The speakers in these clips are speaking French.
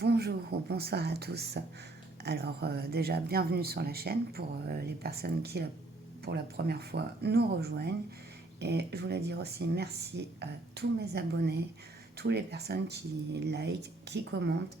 Bonjour ou bonsoir à tous. Alors déjà, bienvenue sur la chaîne pour les personnes qui, pour la première fois, nous rejoignent. Et je voulais dire aussi merci à tous mes abonnés, toutes les personnes qui like, qui commentent.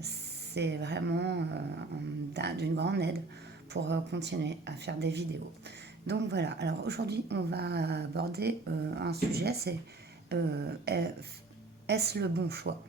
C'est vraiment d'une grande aide pour continuer à faire des vidéos. Donc voilà, alors aujourd'hui on va aborder un sujet, c'est est-ce le bon choix?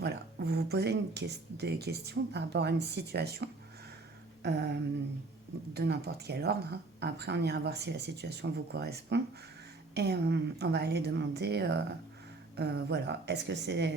Voilà, vous vous posez des questions par rapport à une situation de n'importe quel ordre. Après, on ira voir si la situation vous correspond. Et on va aller demander, voilà, est-ce que c'est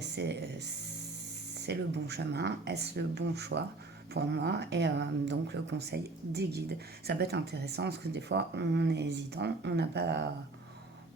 le bon chemin? Est-ce le bon choix pour moi? Et donc, le conseil des guides. Ça peut être intéressant parce que des fois, on est hésitant, on n'a pas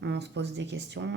on se pose des questions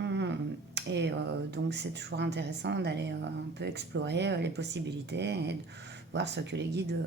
et donc c'est toujours intéressant d'aller un peu explorer les possibilités et de voir ce que les guides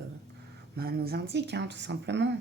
nous indiquent, tout simplement.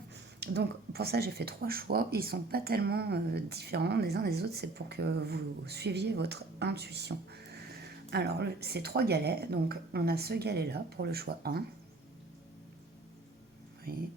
Donc pour ça j'ai fait 3 choix, ils sont pas tellement différents des uns des autres, c'est pour que vous suiviez votre intuition. Alors c'est 3 galets, donc on a ce galet là pour le choix 1. Oui.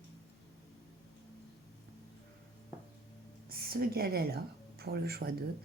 Ce galet là pour le choix 2.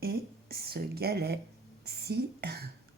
Et ce galet-ci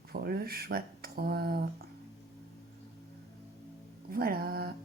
pour le choix 3. Voilà.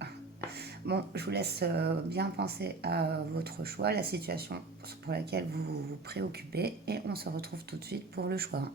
Bon, je vous laisse bien penser à votre choix, la situation pour laquelle vous vous préoccupez, et on se retrouve tout de suite pour le choix 1.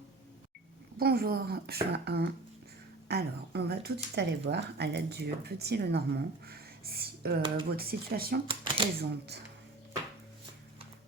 Bonjour, choix 1. Alors, on va tout de suite aller voir, à l'aide du petit Lenormand, si votre situation présente.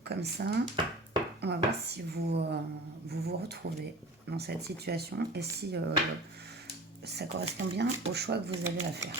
Comme ça, on va voir si vous retrouvez dans cette situation et si ça correspond bien au choix que vous avez à faire.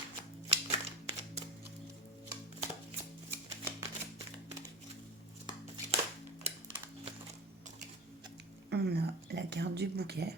On a la carte du bouquet.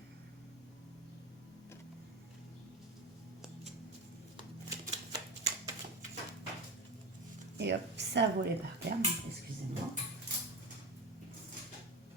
Et hop, ça a volé par terre, donc excusez-moi.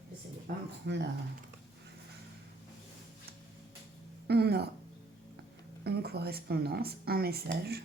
J'essaie de pas me prendre la... On a une correspondance, un message.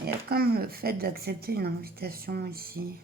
Il y a comme le fait d'accepter une invitation ici.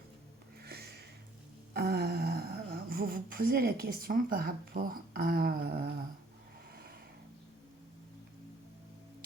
Vous vous posez la question par rapport à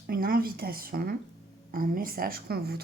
une invitation, un message qu'on vous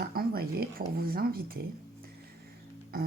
a envoyé pour vous inviter. Je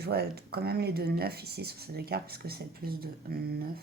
vois quand même les 2 9 ici sur ces 2 cartes, parce que c'est plus de 9.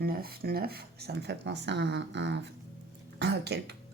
9, 9, ça me fait penser à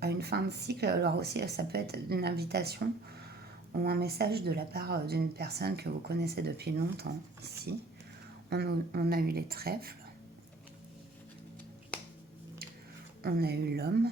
une fin de cycle. Alors aussi, ça peut être une invitation ou un message de la part d'une personne que vous connaissez depuis longtemps. Ici, on a eu les trèfles. On a eu l'homme.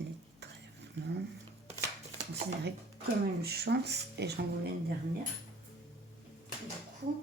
Les trèfles, non. Considéré comme une chance, et j'en voulais une dernière. Du coup,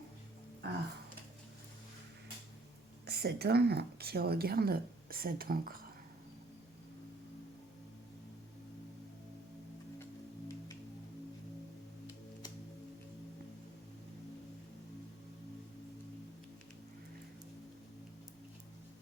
cet homme qui regarde cette encre.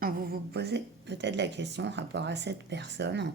Vous vous posez peut-être la question par rapport à cette personne,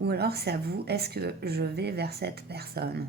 ou alors c'est à vous, est-ce que je vais vers cette personne?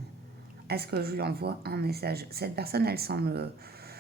Est-ce que je lui envoie un message? Cette personne, elle semble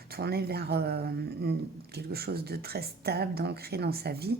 tourner vers quelque chose de très stable, d'ancré dans sa vie.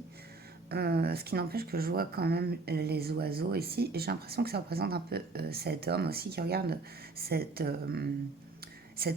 Ce qui n'empêche que je vois quand même les oiseaux ici. Et j'ai l'impression que ça représente un peu cet homme aussi qui regarde cet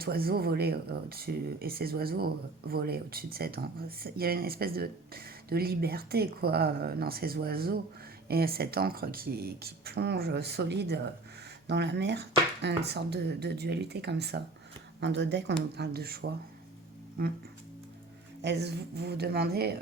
oiseau voler au-dessus, et ces oiseaux voler au-dessus de cet encre. Il y a une espèce de liberté quoi, dans ces oiseaux. Et cette encre qui plonge solide dans la mer, une sorte de dualité comme ça. En dos deck, on nous parle de choix. Est-ce que vous vous demandez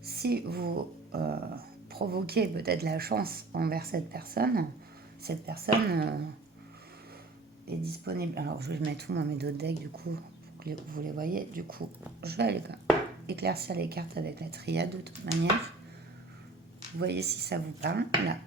si vous provoquez peut-être la chance envers cette personne, cette personne est disponible. Alors, je vais mettre tout dans mes deux decks, du coup, pour que vous les voyez. Du coup, je vais aller éclaircir les cartes avec la triade, de toute manière. Vous voyez si ça vous parle. Là,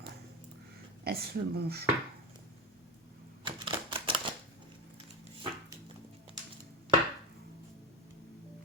est-ce le bon choix?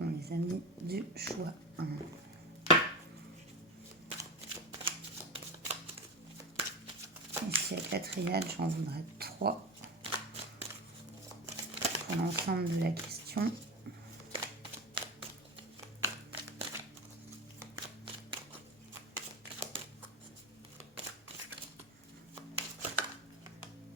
On les a mis du choix 1. Ici, avec la triade, j'en voudrais 3 pour l'ensemble de la question.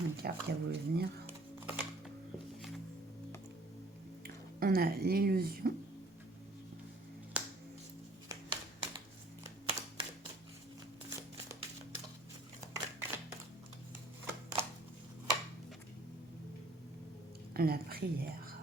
Une carte qui a voulu venir. On a l'illusion. La prière.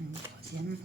Une troisième.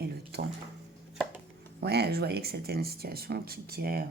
Et le temps. Ouais, je voyais que c'était une situation qui est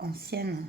ancienne.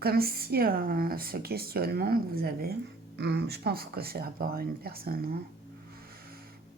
Comme si ce questionnement que vous avez, je pense que c'est rapport à une personne,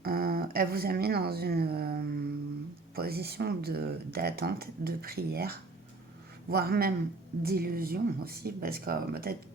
elle vous a mis dans une position d'attente, de prière, voire même d'illusion aussi, parce que peut-être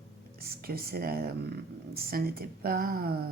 que ce n'était pas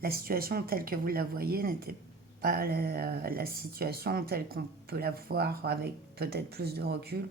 la situation telle que vous la voyez, n'était pas la situation telle qu'on peut la voir avec peut-être plus de recul.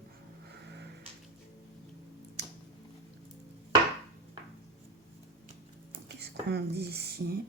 Qu'est-ce qu'on dit ici?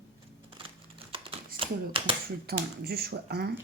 Est-ce que le consultant du choix 1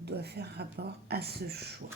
doit faire rapport à ce choix?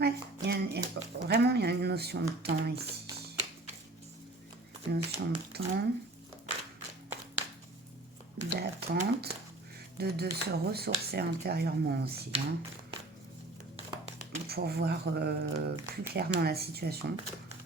Ouais, vraiment il y a une notion de temps ici. Une notion de temps, d'attente, de se ressourcer intérieurement aussi, pour voir plus clairement la situation,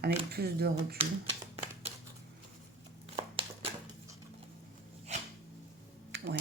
avec plus de recul. Ouais.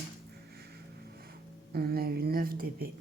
On a eu 9 d'épée.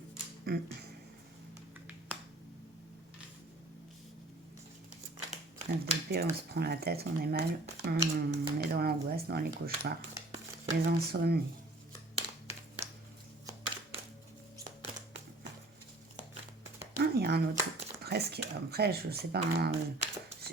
9 d'épée, on se prend la tête, on est mal, on est dans l'angoisse, dans les cauchemars, les insomnies. Ah, il y a un autre, presque, après, je sais pas,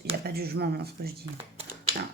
il n'y a pas de jugement dans ce que je dis.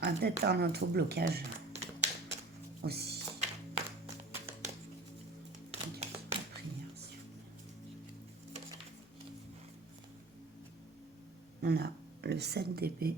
Peut-être un auto-blocage aussi. On a le 7 d'épée.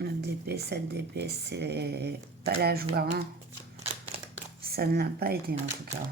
Neuf d'épée, 7 d'épée, c'est pas la joie. Ça ne l'a pas été en tout cas.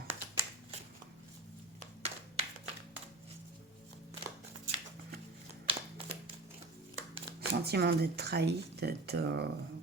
Sentiment d'être trahi,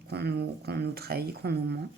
qu'on nous trahit, qu'on nous ment.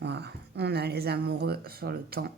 Voilà. On a les amoureux sur le temps.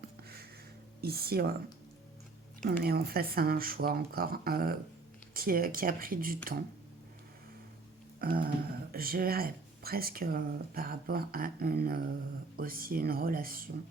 Ici, on est en face à un choix encore qui a pris du temps. Je dirais presque par rapport à aussi une relation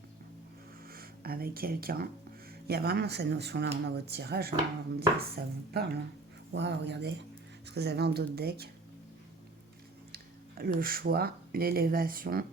avec quelqu'un. Il y a vraiment cette notion-là dans votre tirage. On me dit si ça vous parle. Waouh, regardez. Est-ce que vous avez un d'autres deck? Le choix, l'élévation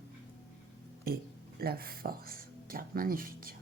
et la force. Carte magnifique.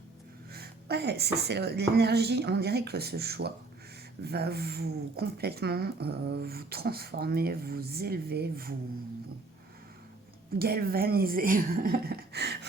Ouais, c'est l'énergie. On dirait que ce choix va vous complètement vous transformer, vous élever, vous galvaniser.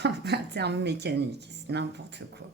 Un terme mécanique, c'est n'importe quoi.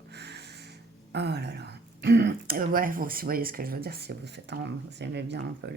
Oh là là. Ouais, vous, si vous voyez ce que je veux dire, si vous faites vous aimez bien un peu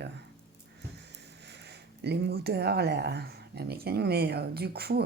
les moteurs, la mécanique, mais du coup,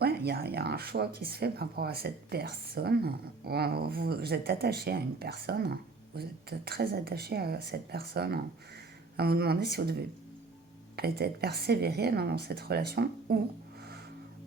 ouais, il y a un choix qui se fait par rapport à cette personne. Vous êtes attaché à une personne, vous êtes très attaché à cette personne. À vous demander si vous devez peut-être persévérer dans cette relation ou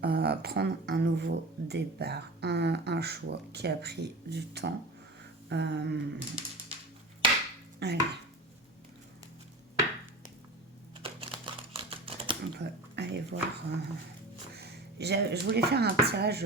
prendre un nouveau départ, un choix qui a pris du temps. Allez, on peut aller voir. Je voulais faire un tirage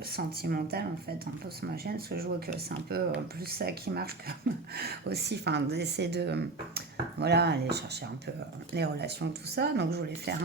sentimental en fait, un peu sur ma chaîne, parce que je vois que c'est un peu plus ça qui marche comme aussi, enfin d'essayer de voilà, aller chercher un peu les relations, tout ça. Donc je voulais faire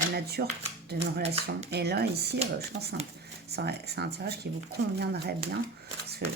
la nature d'une relation. Et là ici, je pense que c'est un tirage qui vous conviendrait bien, parce que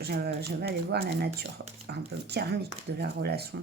je vais aller voir la nature un peu karmique de la relation.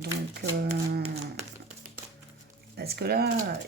Donc parce que là,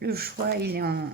le choix, il est en...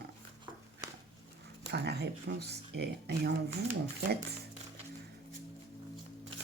Enfin, la réponse est en vous, en fait.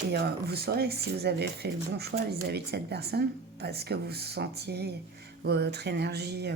Et vous saurez si vous avez fait le bon choix vis-à-vis de cette personne, parce que vous sentirez votre énergie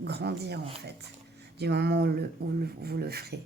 grandir, en fait, du moment où vous le ferez.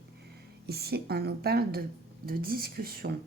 Ici, on nous parle de discussion,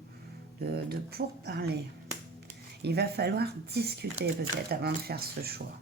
de pourparler. Il va falloir discuter, peut-être, avant de faire ce choix.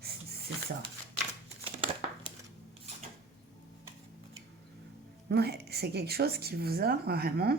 C'est ça. Ouais, c'est quelque chose qui vous a vraiment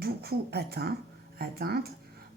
beaucoup atteinte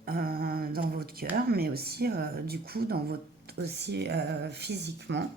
dans votre cœur, mais aussi du coup dans votre aussi physiquement.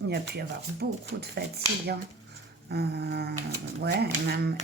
Il y a pu y avoir beaucoup de fatigue, hein. Ouais, et même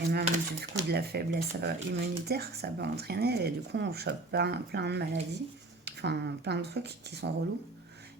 du coup de la faiblesse immunitaire que ça peut entraîner, et du coup on chope plein de maladies, enfin plein de trucs qui sont relous.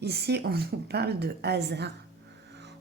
Ici, on nous parle de hasard,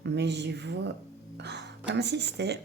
mais j'y vois comme si c'était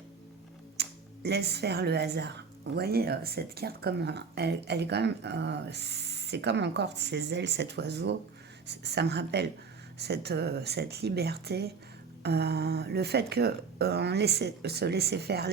laisse faire le hasard. Vous voyez, cette carte, comme elle est quand même, c'est comme encore ses ailes, cet oiseau. Ça me rappelle cette liberté, le fait que se laisser faire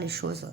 les choses.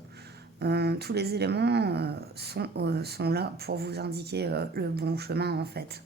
Tous les éléments sont là pour vous indiquer le bon chemin, en fait.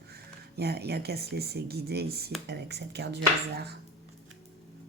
Il y a qu'à se laisser guider ici avec cette carte du hasard.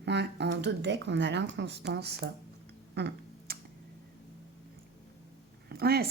Ouais, en d'autres decks, on a l'inconstance. Hum. Ouais,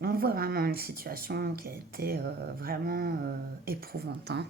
on voit vraiment une situation qui a été vraiment éprouvante, hein,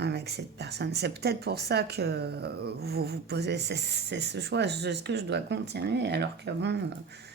avec cette personne. C'est peut-être pour ça que vous vous posez ce choix. Est-ce que je dois continuer alors que bon,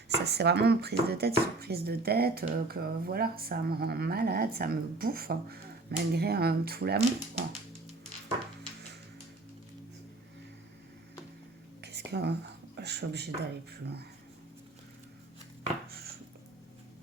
ça c'est vraiment une prise de tête sur prise de tête, que voilà, ça me rend malade, ça me bouffe, hein, malgré tout l'amour, quoi. Qu'est-ce que... je suis obligée d'aller plus loin.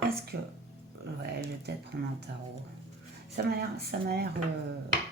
Est-ce que... Ouais, je vais peut-être prendre un tarot. Ça m'a l'air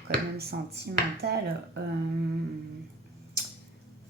quand même sentimental,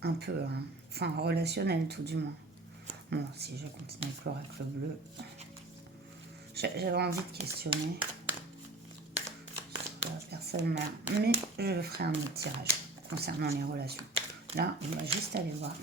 un peu, hein. Enfin relationnel tout du moins. Bon, si je continue avec l'oracle bleu, j'avais envie de questionner la personne là, mais je ferai un autre tirage concernant les relations. Là, on va juste aller voir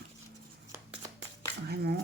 vraiment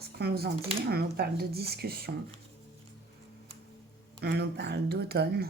ce qu'on nous en dit. On nous parle de discussion, on nous parle d'automne.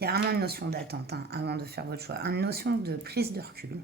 Il y a vraiment une notion d'attente, hein, avant de faire votre choix, une notion de prise de recul,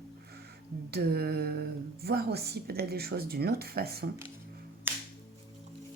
de voir aussi peut-être les choses d'une autre façon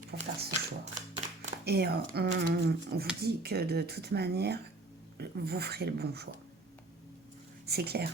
pour faire ce choix. Et on vous dit que de toute manière, vous ferez le bon choix. C'est clair.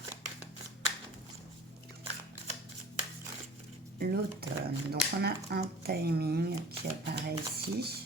L'automne. Donc on a un timing qui apparaît ici.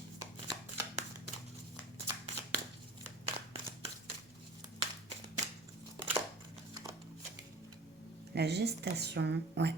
La gestation, ouais.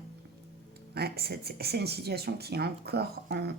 Ouais, c'est une situation qui est encore en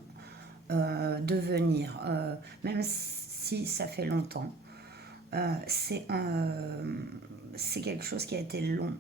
devenir, même si ça fait longtemps. C'est quelque chose qui a été long.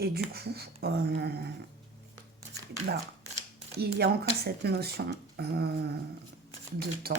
Et du coup, bah, il y a encore cette notion de temps.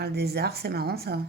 parle des arts, c'est marrant ça.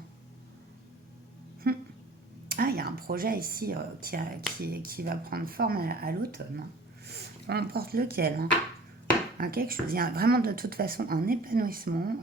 Ah, il y a un projet ici qui va prendre forme à l'automne. Peu importe lequel. Quelque chose. Il y a vraiment de toute façon un épanouissement.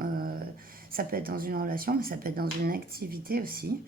Ça peut être dans une relation, mais ça peut être dans une activité aussi.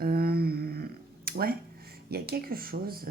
Ouais, il y a quelque chose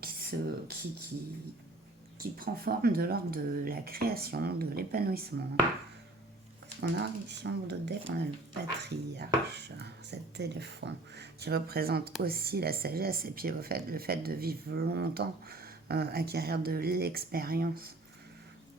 qui prend forme de l'ordre de la création, de l'épanouissement. On a ici en haut de deck, on a le patriarche, cet éléphant qui représente aussi la sagesse et puis le fait de vivre longtemps, acquérir de l'expérience.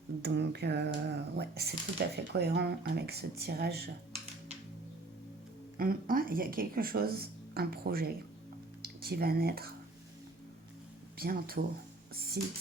Donc, ouais, c'est tout à fait cohérent avec ce tirage. Ouais, il y a quelque chose, un projet qui va naître bientôt. Si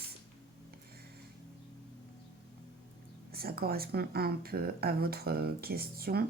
ça correspond un peu à votre question.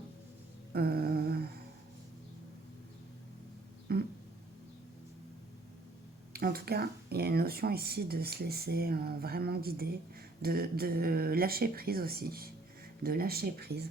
En tout cas, il y a une notion ici de se laisser vraiment guider, de lâcher prise aussi, de lâcher prise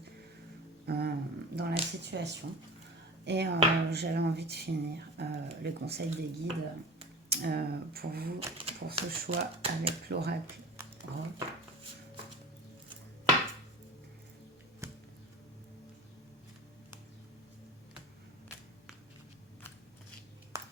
dans la situation. Et j'avais envie de finir les conseils des guides pour vous, pour ce choix avec l'oracle.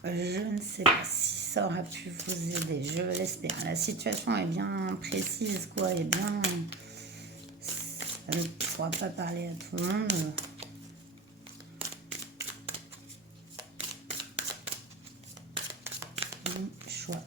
Je ne sais pas si ça aura pu vous aider, je l'espère. La situation est bien précise, quoi, et bien... Ça ne pourra pas parler à tout le monde. Choix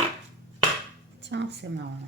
1. Tiens, c'est marrant.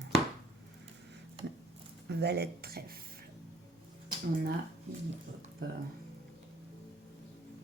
Valet de trèfle. On a Iggy Pop.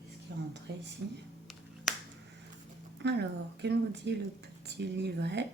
Qu'est-ce qui est rentré ici? Alors, que nous dit le petit livret?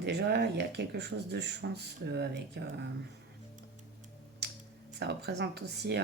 Déjà, il y a quelque chose de chanceux avec... ça représente aussi...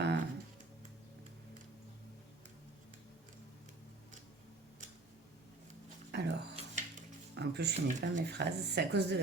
Alors, en plus, je finis pas mes phrases. C'est à cause de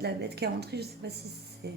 la bête qui est rentrée. Je sais pas si c'est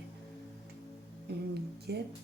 une guêpe.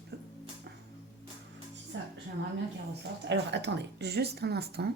C'est ça, j'aimerais bien qu'elle ressorte. Alors, attendez, juste un instant.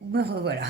Me revoilà.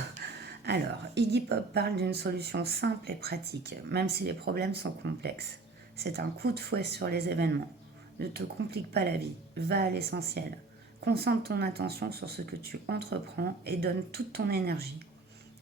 Alors, Iggy Pop parle d'une solution simple et pratique, même si les problèmes sont complexes. C'est un coup de fouet sur les événements. Ne te complique pas la vie, va à l'essentiel. Concentre ton attention sur ce que tu entreprends et donne toute ton énergie.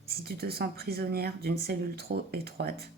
Si tu te sens prisonnière d'une cellule trop étroite,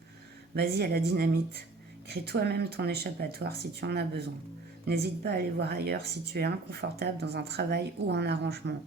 vas-y à la dynamite. Crée toi-même ton échappatoire si tu en as besoin. N'hésite pas à aller voir ailleurs si tu es inconfortable dans un travail ou un arrangement.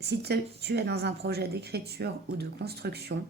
Si tu es dans un projet d'écriture ou de construction,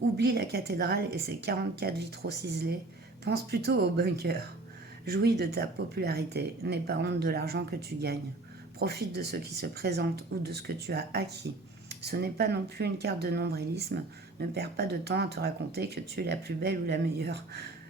oublie la cathédrale et ses 44 vitraux ciselés, pense plutôt au bunker. Jouis de ta popularité, n'aie pas honte de l'argent que tu gagnes. Profite de ce qui se présente ou de ce que tu as acquis. Ce n'est pas non plus une carte de nombrilisme, ne perds pas de temps à te raconter que tu es la plus belle ou la meilleure.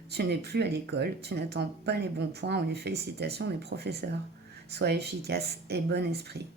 Tu n'es plus à l'école, tu n'attends pas les bons points ou les félicitations des professeurs. Sois efficace et bon esprit.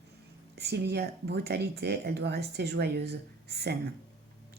S'il y a brutalité, elle doit rester joyeuse, saine.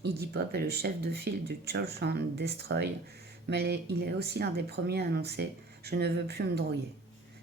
Iggy Pop est le chef de file du Church on Destroy, mais il est aussi l'un des premiers à annoncer « Je ne veux plus me droguer ».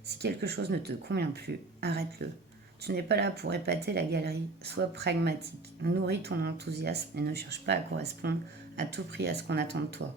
Si quelque chose ne te convient plus, arrête-le. Tu n'es pas là pour épater la galerie, sois pragmatique, nourris ton enthousiasme et ne cherche pas à correspondre à tout prix à ce qu'on attend de toi.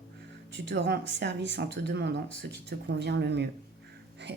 Tu te rends service en te demandant ce qui te convient le mieux.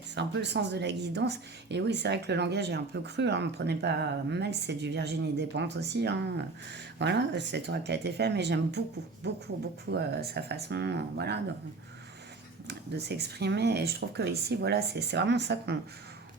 C'est un peu le sens de la guidance. Et oui, c'est vrai que le langage est un peu cru. Ne me prenez pas mal, c'est du Virginie Despentes aussi. Voilà, cet oracle a été fait, mais j'aime beaucoup, beaucoup, beaucoup sa façon voilà, de s'exprimer. Et je trouve que ici, voilà, c'est vraiment ça qu'on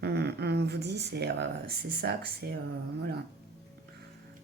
on vous dit. C'est ça que c'est. Voilà.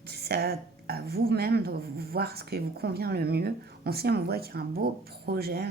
C'est à vous-même de voir ce qui vous convient le mieux. On voit qu'il y a un beau projet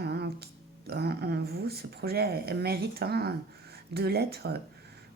en vous. Ce projet mérite de l'être.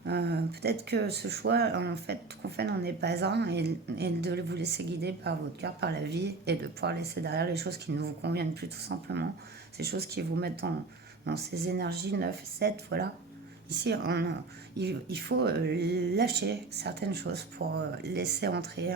Peut-être que ce choix qu'on fait n'en est pas un et de vous laisser guider par votre cœur, par la vie et de pouvoir laisser derrière les choses qui ne vous conviennent plus tout simplement. Ces choses qui vous mettent dans ces énergies 9, 7, voilà. Ici, il faut lâcher certaines choses pour laisser entrer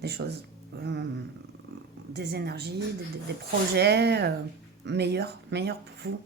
des choses. des énergies, des projets meilleurs pour vous.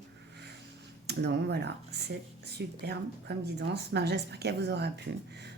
Donc voilà, c'est superbe comme guidance. Ben, j'espère qu'elle vous aura plu.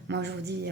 Moi, je vous dis,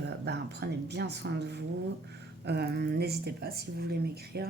prenez bien soin de vous. N'hésitez pas si vous voulez m'écrire.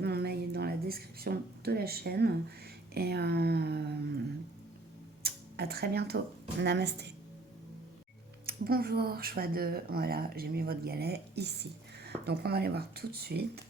Mon mail est dans la description de la chaîne. Et à très bientôt. Namasté. Bonjour, choix 2. Voilà, j'ai mis votre galet ici. Donc on va aller voir tout de suite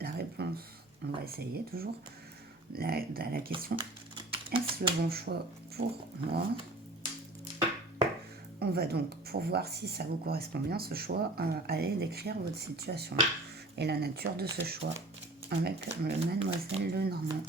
la réponse. On va essayer toujours. La question, est-ce le bon choix pour moi? On va donc, pour voir si ça vous correspond bien, ce choix, aller décrire votre situation et la nature de ce choix avec le Mademoiselle Lenormand.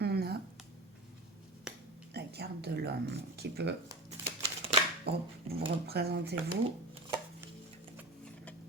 On a la carte de l'homme qui peut vous représenter vous.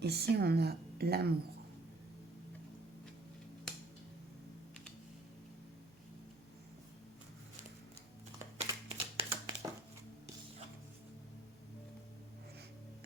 Ici, on a l'amour.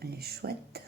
Elle est chouette.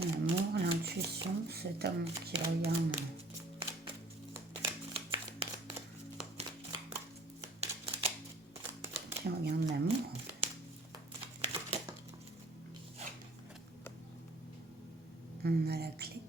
L'amour, l'intuition, cet homme qui regarde. Qui regarde l'amour. On a la clé.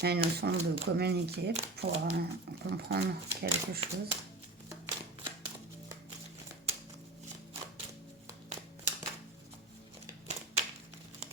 Il y a une notion de communiquer pour comprendre quelque chose.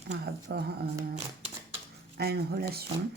En rapport à une relation.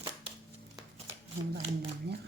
On va une dernière.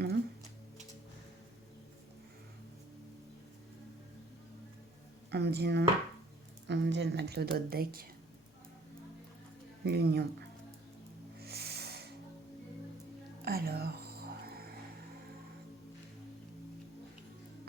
Non. On me dit non. On me dit de mettre le dos de deck. L'union. Alors.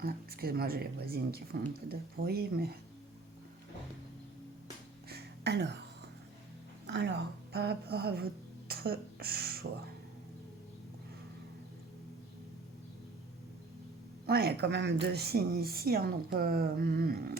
Ah, excusez-moi, j'ai les voisines qui font un peu de bruit, mais. Alors, par rapport à votre choix. Ouais, il y a quand même 2 signes ici, hein, donc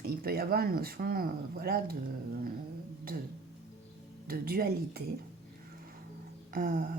il peut y avoir une notion voilà, de dualité.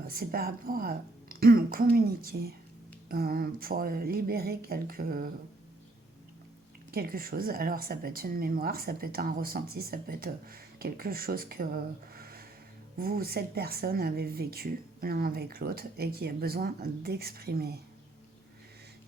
C'est par rapport à communiquer pour libérer quelque chose. Alors ça peut être une mémoire, ça peut être un ressenti, ça peut être quelque chose que vous, cette personne, avez vécu l'un avec l'autre et qui a besoin d'exprimer.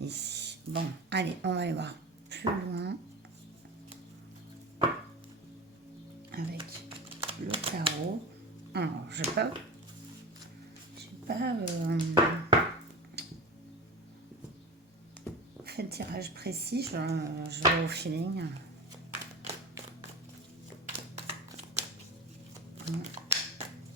Ici. Bon, allez, on va aller voir plus loin avec le tarot. Alors, j'ai pas fait de tirage précis, je vais au feeling.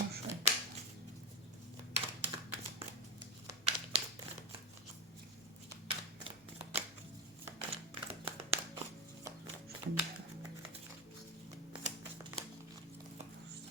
Oh, chouette.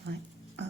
Ouais, hop.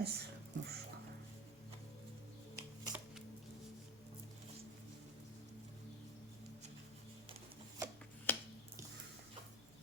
Est-ce le choix?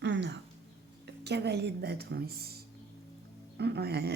On a le cavalier de bâton ici.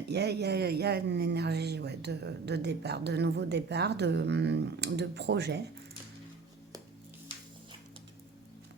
Il y a une énergie de départ, de nouveau départ, de projet.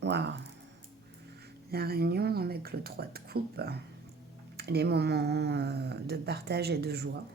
Waouh! La réunion avec le 3 de coupe, les moments de partage et de joie.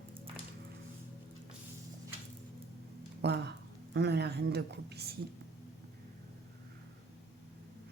Waouh! On a la reine de coupe ici.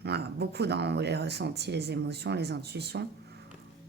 Voilà, beaucoup dans les ressentis, les émotions, les intuitions.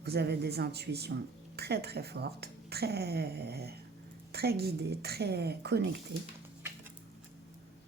Vous avez des intuitions très très fortes, très guidées, très connectées.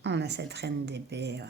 On a cette reine d'épée.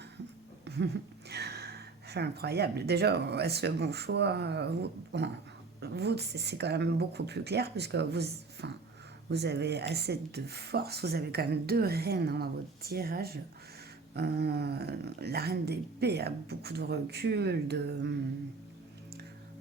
C'est incroyable. Déjà, est-ce le bon choix? vous, c'est quand même beaucoup plus clair puisque vous, enfin, vous avez assez de force. Vous avez quand même 2 reines dans votre tirage. La reine d'épée a beaucoup de recul,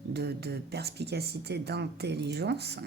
de perspicacité, d'intelligence.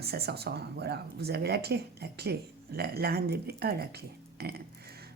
Ça sort sur... Voilà, vous avez la clé. La clé. La reine d'épée a la clé.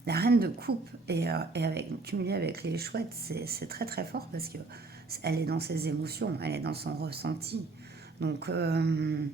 La reine de coupe et avec, cumulée avec les chouettes, c'est très très fort parce que elle est dans ses émotions, elle est dans son ressenti. Donc il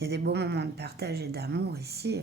y a des beaux moments de partage et d'amour ici.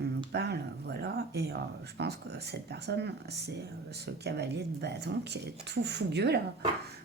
On nous parle, voilà. Et je pense que cette personne, c'est ce cavalier de bâton qui est tout fougueux là,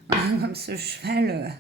comme ce cheval.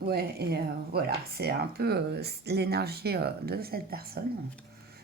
Ouais, et voilà, c'est un peu l'énergie de cette personne.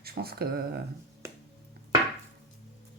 Je pense que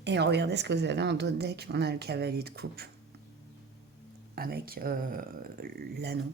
et regardez ce que vous avez en dos de deck. On a le cavalier de coupe avec l'anneau.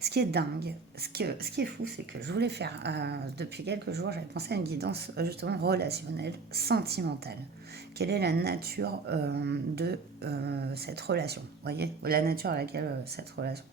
Ce qui est dingue, ce qui est fou, c'est que je voulais faire, depuis quelques jours, j'avais pensé à une guidance justement relationnelle, sentimentale. Quelle est la nature de cette relation? Vous voyez, la nature à laquelle cette relation.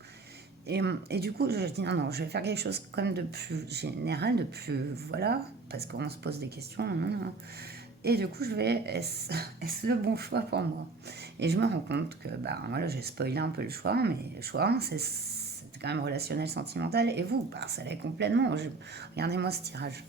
Et du coup, je dis non, non, je vais faire quelque chose quand même de plus général, de plus, voilà, parce qu'on se pose des questions. Non, non. Et du coup, je vais, est-ce le bon choix pour moi? Et je me rends compte que, bah, voilà, j'ai spoilé un peu le choix, mais le choix, c'est quand même relationnel, sentimental. Et vous, bah, ça l'est complètement. Regardez-moi ce tirage.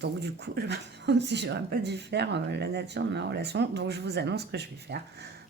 Donc, du coup, je me demande si j'aurais pas dû faire la nature de ma relation. Donc, je vous annonce que je vais faire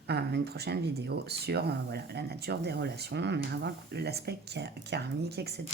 une prochaine vidéo sur voilà, la nature des relations, mais avoir l'aspect karmique, etc.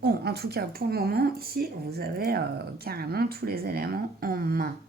Bon, en tout cas, pour le moment, ici, vous avez carrément tous les éléments en main.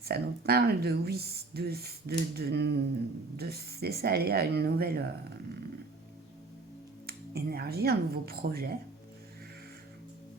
Ça nous parle de, oui, de se laisser aller à une nouvelle énergie, un nouveau projet.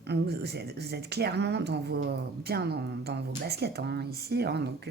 Vous êtes clairement bien dans vos baskets hein, ici. Hein, donc,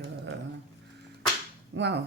waouh,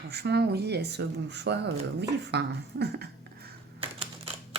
franchement, oui, est-ce le bon choix? Oui, enfin...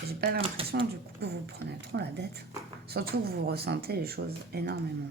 J'ai pas l'impression du coup que vous prenez trop la tête. Surtout que vous ressentez les choses énormément.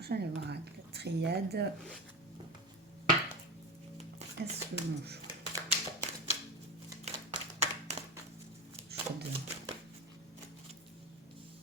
Je vais aller voir avec la triade. Est-ce que bon choix?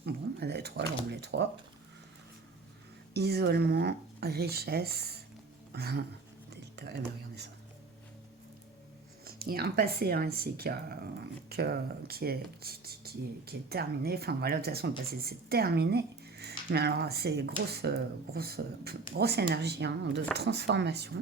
Bon, elle a les 3, j'en les 3. Isolement, richesse. Delta, regardez ça. Il y a un passé hein, ici qui est terminé. Enfin voilà, de toute façon, le passé c'est terminé. Mais alors, c'est grosse énergie hein, de transformation,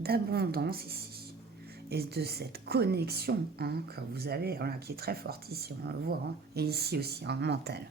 d'abondance ici. Et de cette connexion hein, que vous avez, voilà, qui est très forte ici, on le voit. Hein, et ici aussi, en mental.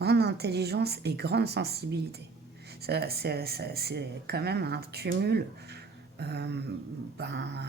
En intelligence et grande sensibilité. C'est quand même un cumul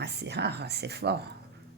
assez rare, assez fort,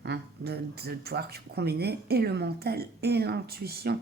hein, de pouvoir combiner et le mental et l'intuition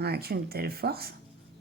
avec une telle force.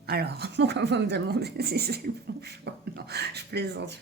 Alors, pourquoi vous me demandez si c'est le bon choix? Non, je plaisante.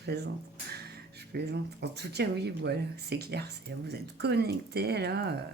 En tout cas, oui, voilà, c'est clair, vous êtes connectés là,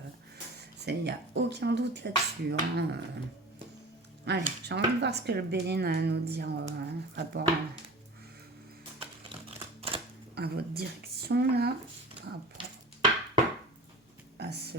il n'y a aucun doute là-dessus. Hein. Allez, j'ai envie de voir ce que le Béline a à nous dire rapport à votre direction là, par rapport à ce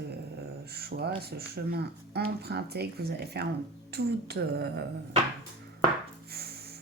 choix, à ce chemin emprunté que vous allez faire en toute,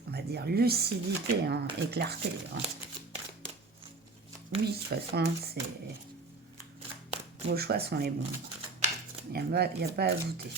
on va dire, lucidité hein, et clarté. Hein. Oui, de toute façon, vos choix sont les bons. Il n'y a pas à douter.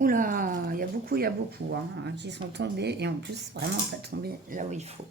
Oula, il y a beaucoup hein, qui sont tombés et en plus vraiment pas tombés là où il faut.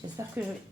J'espère que je vais...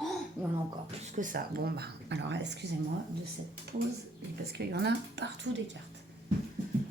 Oh, il y en a encore plus que ça. Bon bah, alors excusez-moi de cette pause parce qu'il y en a partout des cartes.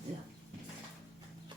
Là,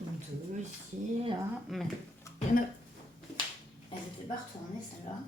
2 ici, là, mais il y en a... Elles étaient pas retournées celle-là.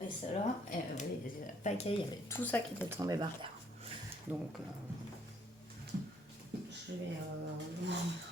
Et celle-là, il y avait paquet, il y avait tout ça qui était tombé par terre. Donc... je vais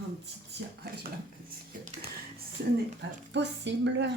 un petit tirage là parce que ce n'est pas possible.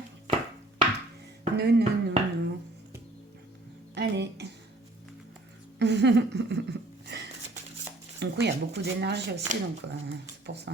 Non. Allez. Donc oui, il y a beaucoup d'énergie aussi, donc c'est pour ça.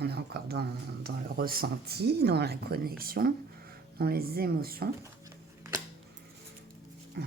on est encore dans le ressenti, dans la connexion, dans les émotions.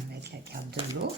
Avec la carte de l'eau.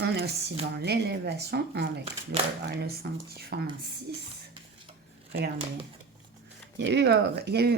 On est aussi dans l'élévation avec le 5 qui forme un 6. Regardez. Il y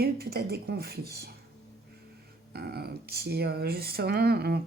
a eu peut-être des conflits qui justement n'ont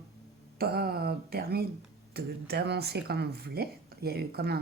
pas permis d'avancer comme on voulait. Il y a eu comme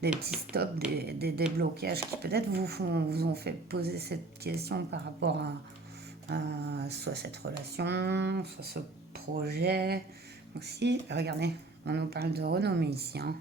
des petits stops, des déblocages qui peut-être vous ont fait poser cette question par rapport à soit cette relation, soit ce projet. Aussi, regardez, on nous parle de renommée ici. Hein.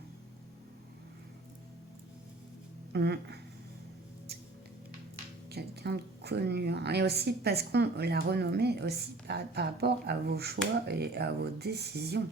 Quelqu'un de connu. Hein. Et aussi parce qu'on l'a renommé aussi par rapport à vos choix et à vos décisions.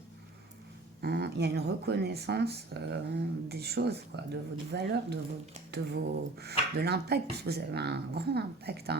Hein. Il y a une reconnaissance des choses, quoi, de votre valeur, de l'impact. Vous avez un grand impact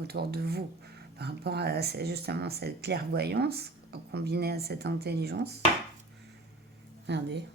autour de vous par rapport à justement cette clairvoyance combinée à cette intelligence. Regardez.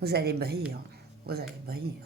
Vous allez briller. Hein. Vous allez briller.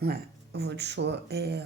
Ouais, votre choix est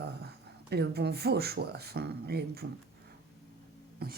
le bon. Vos choix sont les bons.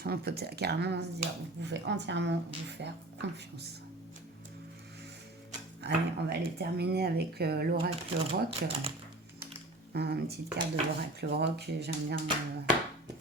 On peut carrément se dire, vous pouvez entièrement vous faire confiance. Allez, on va aller terminer avec l'oracle rock. Une petite carte de l'oracle rock, j'aime bien,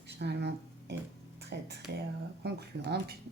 généralement, est très très concluant. Puis,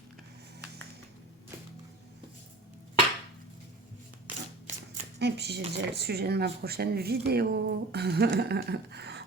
et puis j'ai déjà le sujet de ma prochaine vidéo.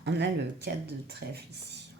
On a le 4 de trèfle ici.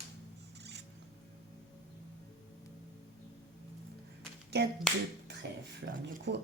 4 de trèfle. Du coup,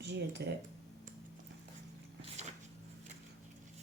j'y étais.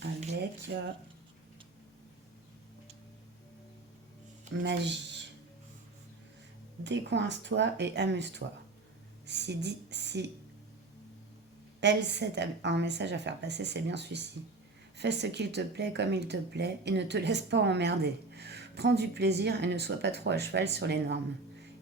Avec magie. Décoince-toi et amuse-toi. Si L7 a un message à faire passer, c'est bien celui-ci. Fais ce qu'il te plaît comme il te plaît et ne te laisse pas emmerder. Prends du plaisir et ne sois pas trop à cheval sur les normes.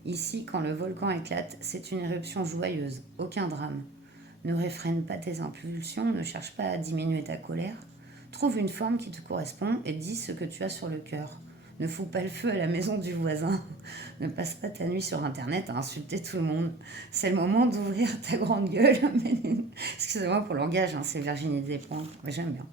Ici, quand le volcan éclate, c'est une éruption joyeuse, aucun drame. Ne réfrène pas tes impulsions, ne cherche pas à diminuer ta colère. Trouve une forme qui te correspond et dis ce que tu as sur le cœur. Ne fous pas le feu à la maison du voisin. Ne passe pas ta nuit sur Internet à insulter tout le monde. C'est le moment d'ouvrir ta grande gueule. Excusez-moi pour le langage, hein, c'est Virginie Despentes. Ouais, j'aime bien.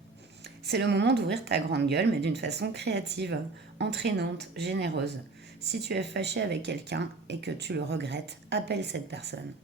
C'est le moment d'ouvrir ta grande gueule, mais d'une façon créative, entraînante, généreuse. Si tu es fâché avec quelqu'un et que tu le regrettes, appelle cette personne.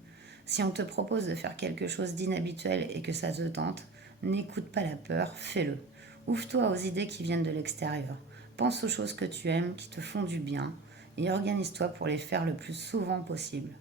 Si on te propose de faire quelque chose d'inhabituel et que ça te tente, n'écoute pas la peur, fais-le. Ouvre-toi aux idées qui viennent de l'extérieur. Pense aux choses que tu aimes, qui te font du bien, et organise-toi pour les faire le plus souvent possible.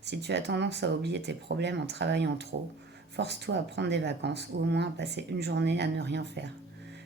Si tu as tendance à oublier tes problèmes en travaillant trop, force-toi à prendre des vacances ou au moins à passer une journée à ne rien faire.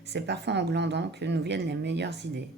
C'est parfois en glandant que nous viennent les meilleures idées.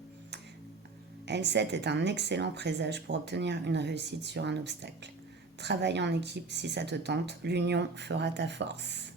L7 est un excellent présage pour obtenir une réussite sur un obstacle. Travaille en équipe si ça te tente, l'union fera ta force.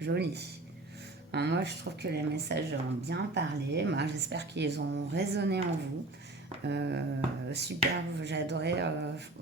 Joli. Moi, je trouve que les messages ont bien parlé. Moi, j'espère qu'ils ont résonné en vous. Super, j'ai adoré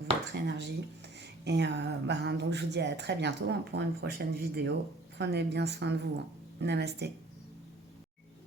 votre énergie. Et donc, je vous dis à très bientôt pour une prochaine vidéo. Prenez bien soin de vous. Namasté.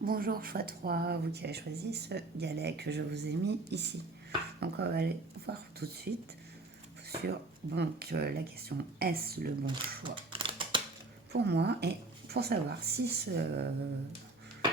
Bonjour x3, vous qui avez choisi ce galet que je vous ai mis ici. Donc, on va aller voir tout de suite sur la question, est-ce le bon choix pour moi? Et pour savoir si ce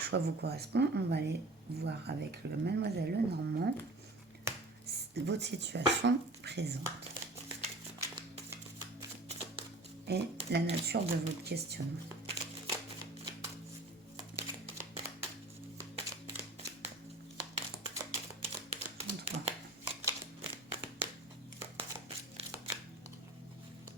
choix vous correspond, on va aller voir avec le Mademoiselle Lenormand votre situation présente et la nature de votre questionnement.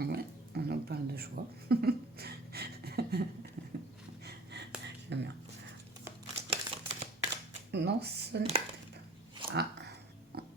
Ouais, on nous parle de choix. J'aime bien. Non, ce n'est pas. Ah,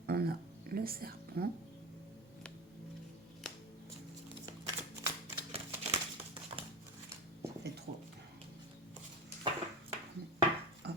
on a le serpent. C'est trop. Hop.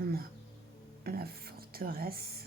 On a la forteresse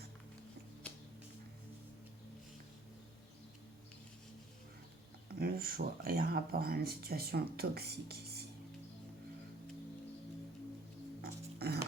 choix et un rapport à une situation toxique ici.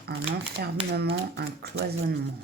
Un enfermement, un cloisonnement.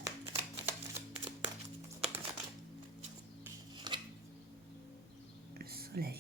Le soleil.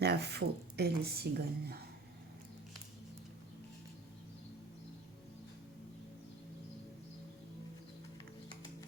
La faux et les cigognes.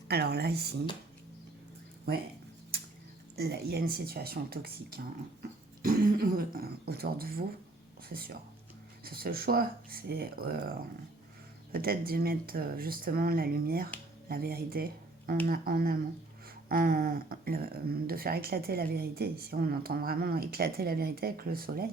Alors là, ici, ouais, là, il y a une situation toxique autour de vous, c'est sûr. Ce choix, c'est peut-être de mettre justement la lumière, la vérité en amont. De faire éclater la vérité. Ici, on entend vraiment éclater la vérité avec le soleil.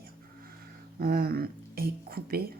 Et couper.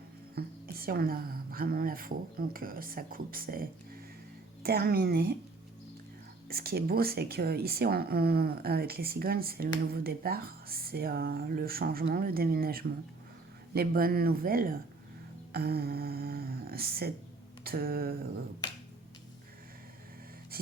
Ici, on a vraiment la faux. Donc, ça coupe, c'est terminé. Ce qui est beau, c'est que ici, avec les cigognes, c'est le nouveau départ. C'est le changement, le déménagement. Les bonnes nouvelles, si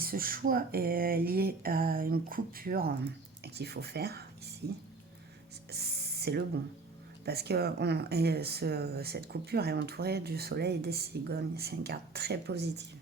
ce choix est lié à une coupure qu'il faut faire ici, c'est le bon. Parce que cette coupure est entourée du soleil et des cigognes. C'est une carte très positive.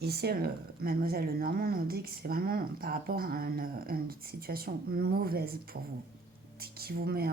Ici, Mademoiselle Lenormand nous dit que c'est vraiment par rapport à une situation mauvaise pour vous, qui vous met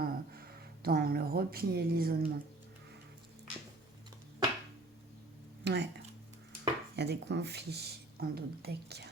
dans le repli et l'isolement. Ouais, il y a des conflits en d'autres decks.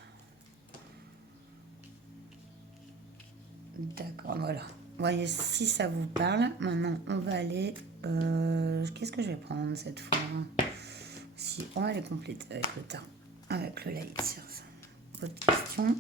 D'accord, voilà. Voyez si ça vous parle. Maintenant, on va aller... qu'est-ce que je vais prendre cette fois? Si, on va aller compléter avec le tarot, avec le light. Votre question.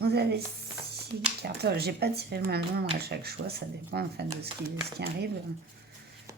Vous avez 6 cartes. J'ai pas tiré le même nombre à chaque choix. Ça dépend en fait de ce qui arrive,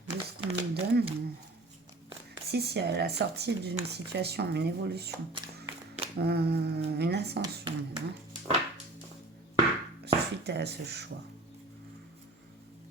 de ce qu'on nous donne. Si c'est la sortie d'une situation, une évolution, une ascension, suite à ce choix.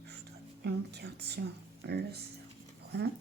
Je voudrais une carte sur le serpent.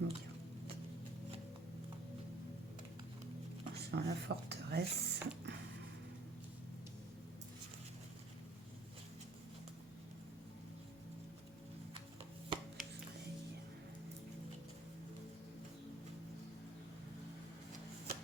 Une carte sur la forteresse.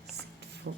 C'est faux.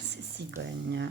C'est cigogne.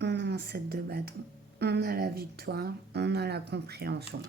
On a un 7 de bâton. On a la victoire. On a la compréhension.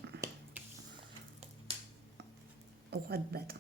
Roi de bâton.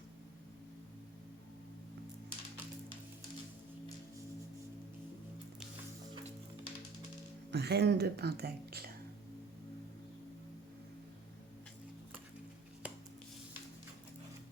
Reine de pentacle.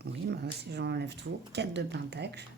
Oui, moi aussi j'enlève tout. 4 de pentacle.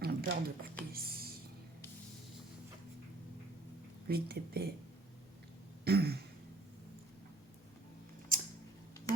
Un beurre de couper ici. 8 d'épée.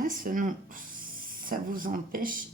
Ce nom, ça vous empêche,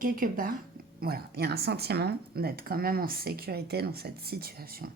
quelque part, voilà, il y a un sentiment d'être quand même en sécurité dans cette situation.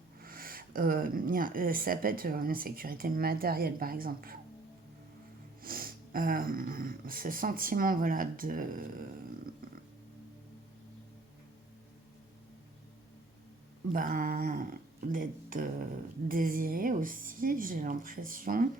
Ça peut être une sécurité matérielle, par exemple. Ce sentiment, voilà, d'être désiré aussi, j'ai l'impression.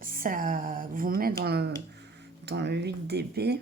Ça vous met dans le 8 d'épée.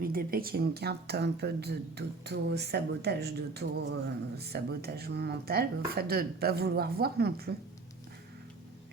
8 d'épée qui est une carte un peu d'auto-sabotage, d'auto-sabotage mental. Le fait de ne pas vouloir voir non plus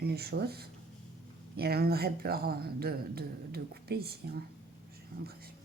les choses. Il y a une vraie peur de couper ici, hein, j'ai l'impression.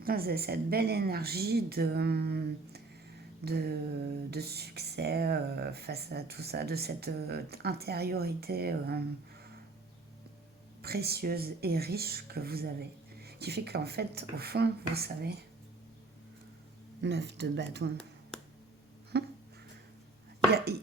Vous avez cette belle énergie de succès face à tout ça, de cette intériorité précieuse et riche que vous avez, qui fait qu'en fait, au fond, vous savez, 9 de bâton.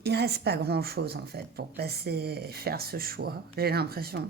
Il reste pas grand-chose en fait pour passer et faire ce choix, j'ai l'impression.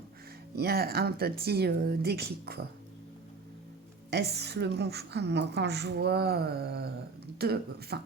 Il y a un petit déclic, quoi. Est-ce le bon choix? Moi, quand je vois enfin,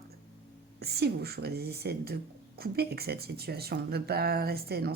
si vous choisissez de couper avec cette situation, de ne pas rester dans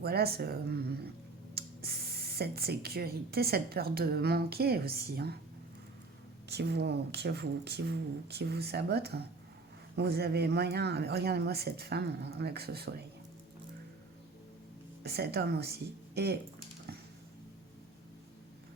voilà, cette sécurité, cette peur de manquer aussi, hein, qui vous sabote. Vous avez moyen, regardez-moi cette femme avec ce soleil, cet homme aussi, et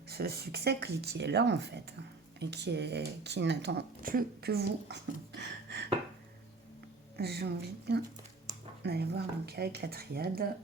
ce succès qui est là en fait, et qui n'attend plus que vous. J'ai envie d'aller voir donc avec la triade.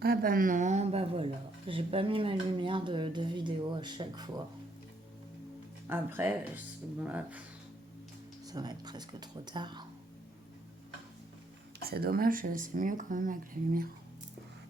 Ah bah non, bah voilà. J'ai pas mis ma lumière de vidéo à chaque fois. Après, bon là, ça va être presque trop tard. C'est dommage, c'est mieux quand même avec la lumière.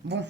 Bon.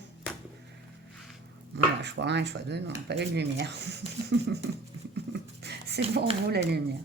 Bon, bah, choix 1 et choix 2 n'ont pas eu de lumière. C'est pour vous la lumière.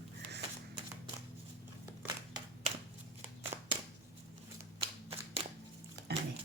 Allez.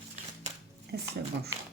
Est-ce le bon choix?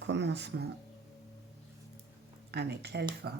Commencement avec l'alpha.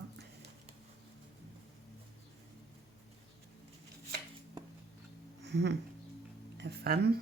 La femme.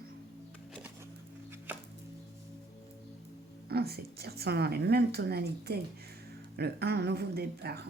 Oh, ces cartes sont dans les mêmes tonalités. Le 1, un nouveau départ.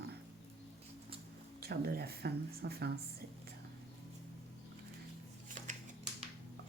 Carte de la femme, ça fait un 7.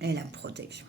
Et la protection.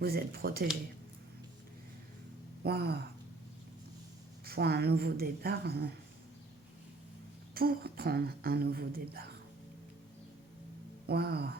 Vous êtes protégé. Waouh. Pour un nouveau départ. Hein. Pour prendre un nouveau départ. Waouh.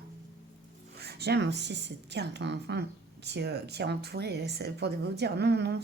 J'aime aussi cette carte enfin, qui est entourée. C'est pour vous dire non,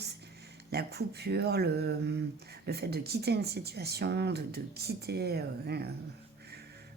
la coupure, le fait de quitter une situation, de quitter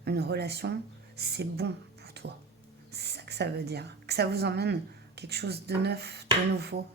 une relation, c'est bon pour toi. C'est ça que ça veut dire. Que ça vous emmène quelque chose de neuf, de nouveau.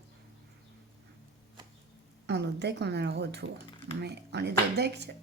En autre deck, on a le retour. Mais en les deux decks,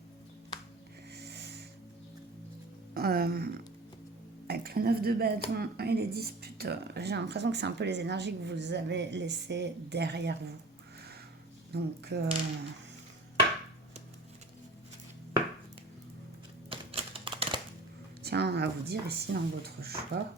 avec le 9 de bâton et les disputes, j'ai l'impression que c'est un peu les énergies que vous avez laissées derrière vous. Donc, tiens à vous dire ici dans votre choix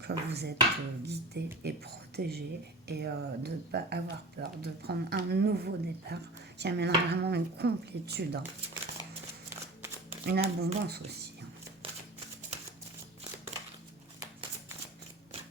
que vous êtes guidé et protégé et de ne pas avoir peur de prendre un nouveau départ qui amènera vraiment une complétude, hein. Une abondance aussi, hein.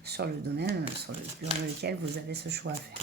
Sur le domaine sur lequel vous avez ce choix à faire.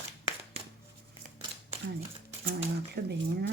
Allez, on va voir le Béline.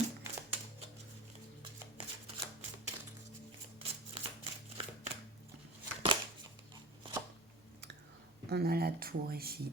On a la tour ici,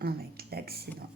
avec l'accident.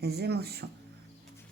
Les émotions.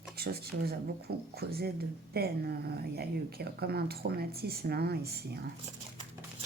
Quelque chose qui vous a beaucoup causé de peine. Il y a eu comme un traumatisme hein, ici. Hein.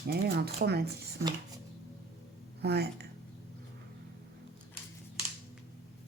Il y a eu un traumatisme. Ouais.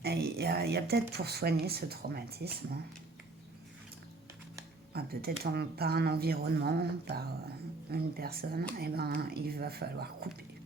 Et il y a peut-être pour soigner ce traumatisme. Hein. Peut-être par un environnement, par une personne. Et ben, il va falloir couper.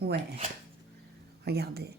Ouais. Regardez.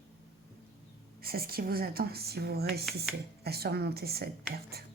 C'est ce qui vous attend si vous réussissez à surmonter cette perte.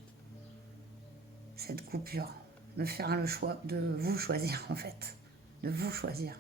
Cette coupure. de faire le choix de vous choisir en fait, de vous choisir,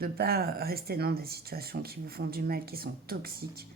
de ne pas rester dans des situations qui vous font du mal, qui sont toxiques,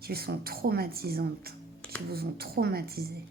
qui sont traumatisantes, qui vous ont traumatisé.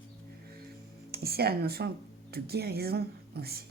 Ici, il y a la notion de guérison aussi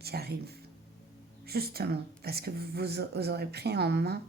qui arrive, justement, parce que vous aurez pris en main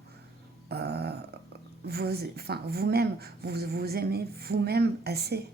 vous-même, vous aimez vous-même assez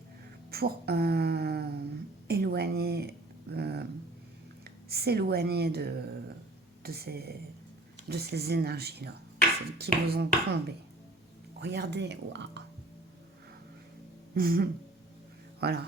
pour s'éloigner de ces énergies-là, celles qui vous ont plombé. Regardez, waouh. Voilà.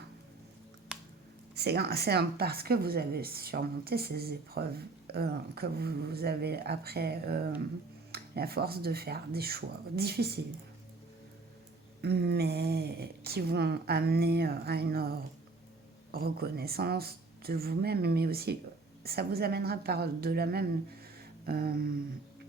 C'est parce que vous avez surmonté ces épreuves que vous avez après la force de faire des choix difficiles, mais qui vont amener à une reconnaissance de vous-même, mais aussi ça vous amènera par de la même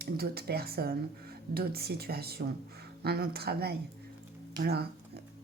d'autres personnes, d'autres situations, un autre travail. Voilà,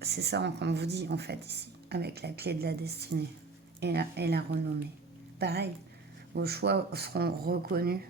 c'est ça qu'on vous dit en fait ici, avec la clé de la destinée et la renommée. Pareil, vos choix seront reconnus.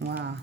Voilà.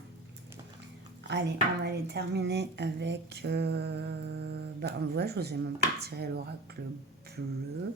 Allez, on va aller terminer avec... on voit, je vous ai même pas tiré l'oracle bleu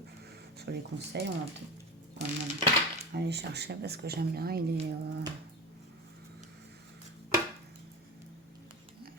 sur les conseils. On va peut-être aller chercher parce que j'aime bien. Il est...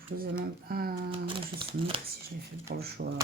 je vous ai même pas... Je sais même pas si je l'ai fait pour le choix.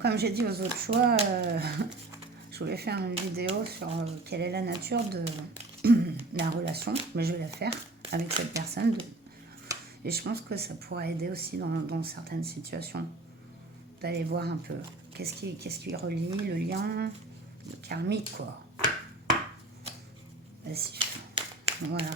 Comme j'ai dit aux autres choix, je voulais faire une vidéo sur quelle est la nature de la relation, mais je vais la faire avec cette personne. Et je pense que ça pourra aider aussi dans certaines situations, d'aller voir un peu qu'est-ce qui relie le lien, le karmique, quoi. Passif. Voilà.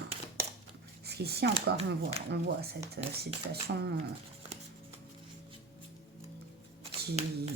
Parce qu'ici encore, on voit cette situation...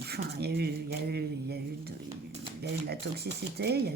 Enfin, il y a eu de la toxicité, il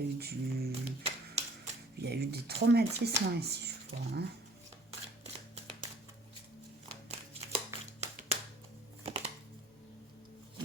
y a eu des traumatismes ici, je vois. Hein.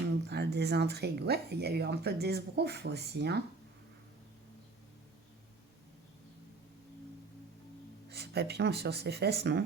On parle des intrigues. Ouais, il y a eu un peu d'esbrouf aussi. Hein. Ce papillon sur ses fesses, non?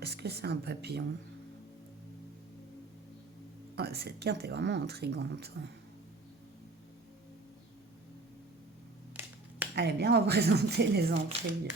Est-ce que c'est un papillon? Oh, cette carte est vraiment intrigante. Elle a bien représenté les intrigues.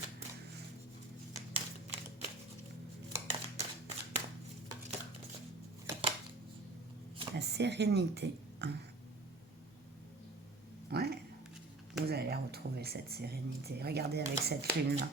La sérénité. Ouais. Vous allez retrouver cette sérénité. Regardez avec cette lune-là.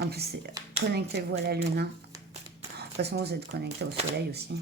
En plus, connectez-vous à la lune. Hein. De toute façon, vous êtes connecté au soleil aussi.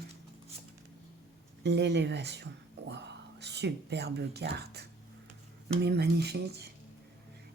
L'élévation. Wow, superbe carte. Mais magnifique.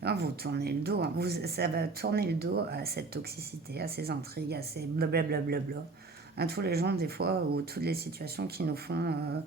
Là, vous tournez le dos. Hein. Ça va tourner le dos à cette toxicité, à ces intrigues, à ces blablabla. À tous les gens, des fois, ou toutes les situations qui nous font,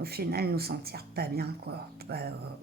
au final, nous sentir pas bien, quoi.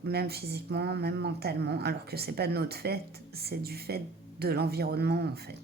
Même physiquement, même mentalement. Alors que c'est pas de notre fait, c'est du fait de l'environnement, en fait.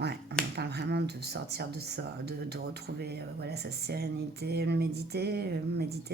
Ouais, on parle vraiment de sortir de ça, de retrouver voilà, sa sérénité, méditer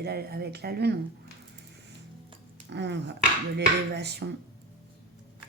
là, avec la lune. De l'élévation.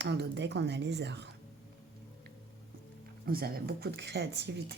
En d'autres decks, on a les arts. Vous avez beaucoup de créativité.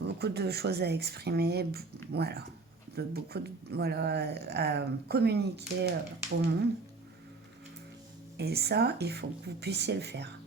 Beaucoup de choses à exprimer. Voilà. À communiquer au monde. Et ça, il faut que vous puissiez le faire.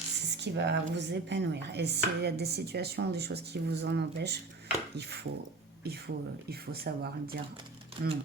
C'est ce qui va vous épanouir. Et s'il y a des situations, des choses qui vous en empêchent, il faut savoir dire non.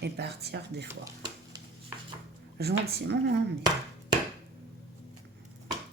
Et partir des fois. Gentiment, hein, mais...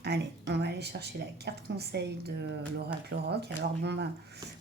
Allez, on va aller chercher la carte conseil de l'oracle rock. Alors bon,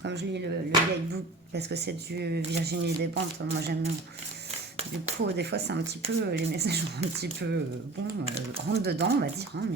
comme je lis le guidebook, parce que c'est du Virginie Despentes, moi j'aime bien. Du coup, des fois, c'est un petit peu... Les messages sont un petit peu... rentre dedans, on va dire, hein,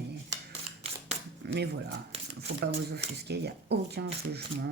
mais voilà. faut pas vous offusquer, il n'y a aucun jugement.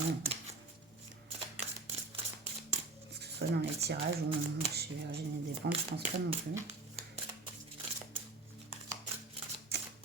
Que ce soit dans les tirages ou chez Virginie Despentes, je pense pas non plus.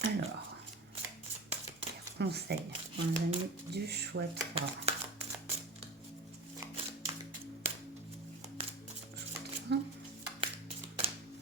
Alors, conseil, on a mis du choix 3.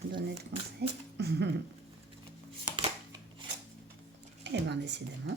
Donner de conseils. Et bien décidément,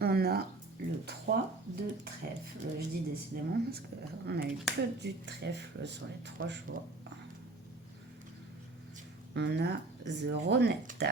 on a le 3 de trèfle. Je dis décidément parce qu'on a eu que du trèfle sur les 3 choix. On a The Ronette.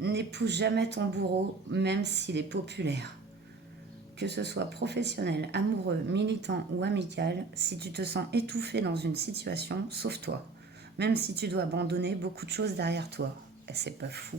N'épouse jamais ton bourreau, même s'il est populaire. Que ce soit professionnel, amoureux, militant ou amical, si tu te sens étouffé dans une situation, sauve-toi. Même si tu dois abandonner beaucoup de choses derrière toi. Et c'est pas fou.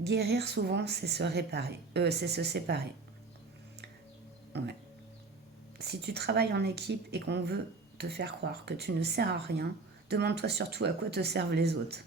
Guérir souvent, c'est se réparer. C'est se séparer. Ouais. Si tu travailles en équipe et qu'on veut te faire croire que tu ne sers à rien, demande-toi surtout à quoi te servent les autres.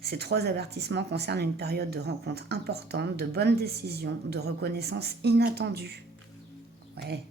Ces 3 avertissements concernent une période de rencontre importante, de bonnes décisions, de reconnaissance inattendue. Ouais.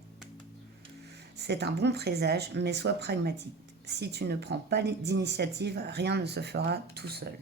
C'est un bon présage, mais sois pragmatique. Si tu ne prends pas d'initiative, rien ne se fera tout seul.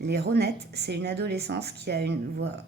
Les Ronettes, c'est une adolescente qui a une voix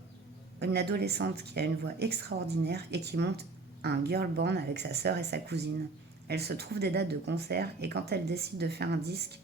extraordinaire et qui monte un girl band avec sa sœur et sa cousine. Elles se trouvent des dates de concert et quand elles décident de faire un disque,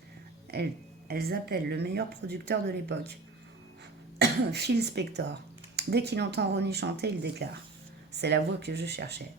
elles appellent le meilleur producteur de l'époque, Phil Spector. Dès qu'il entend Ronnie chanter, il déclare « C'est la voix que je cherchais ».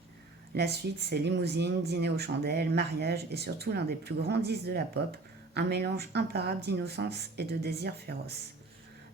La suite, c'est limousine, dîner aux chandelles, mariage et surtout l'un des plus grands disques de la pop, un mélange imparable d'innocence et de désir féroce.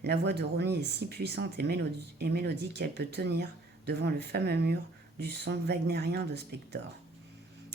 La voix de Ronnie est si puissante et mélodique qu'elle peut tenir devant le fameux mur du son wagnérien de Spector.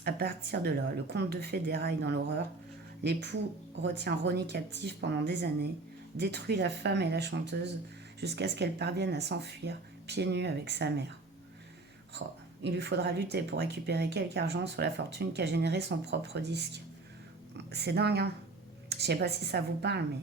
À partir de là, le conte de fées déraille dans l'horreur. L'époux retient Ronnie captive pendant des années, détruit la femme et la chanteuse jusqu'à ce qu'elle parvienne à s'enfuir pieds nus avec sa mère. Oh, il lui faudra lutter pour récupérer quelque argent sur la fortune qu'a généré son propre disque. C'est dingue, hein? Je sais pas si ça vous parle, mais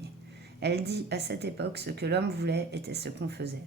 elle dit à cette époque ce que l'homme voulait était ce qu'on faisait.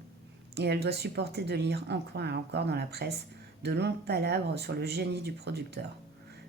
Et elle doit supporter de lire encore et encore dans la presse de longues palabres sur le génie du producteur.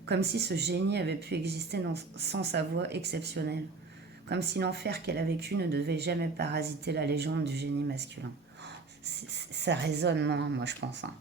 Comme si ce génie avait pu exister sans sa voix exceptionnelle. Comme si l'enfer qu'elle a vécu ne devait jamais parasiter la légende du génie masculin. Ça résonne, moi je pense. Hein.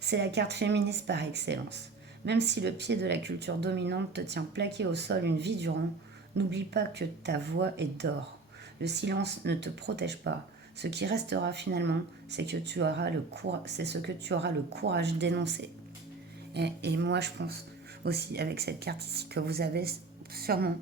C'est la carte féministe par excellence. Même si le pied de la culture dominante te tient plaqué au sol une vie durant, n'oublie pas que ta voix est d'or. Le silence ne te protège pas. Ce qui restera finalement, c'est ce que tu auras le courage d'énoncer. Et moi, je pense aussi, avec cette carte ici, que vous avez sûrement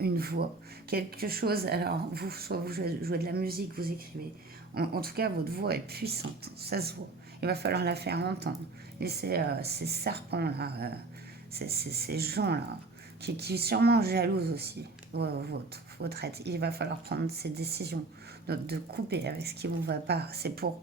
une voix, quelque chose. Alors, soit vous jouez de la musique, vous écrivez. En tout cas, votre voix est puissante, ça se voit. Il va falloir la faire entendre. Laissez ces serpents-là, ces gens-là, qui sûrement jalousent aussi votre être. Il va falloir prendre ces décisions de couper avec ce qui ne vous va pas. C'est pour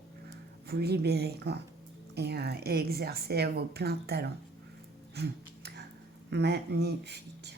vous libérer, quoi. Et exercer vos pleins talents. Magnifique.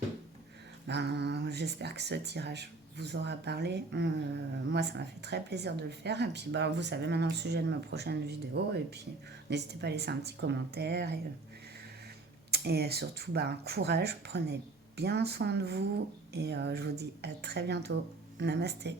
J'espère que ce tirage vous aura parlé. Moi, ça m'a fait très plaisir de le faire. Et puis, vous savez maintenant le sujet de ma prochaine vidéo. Et puis, n'hésitez pas à laisser un petit commentaire. Et surtout, courage. Prenez bien soin de vous. Et je vous dis à très bientôt. Namasté.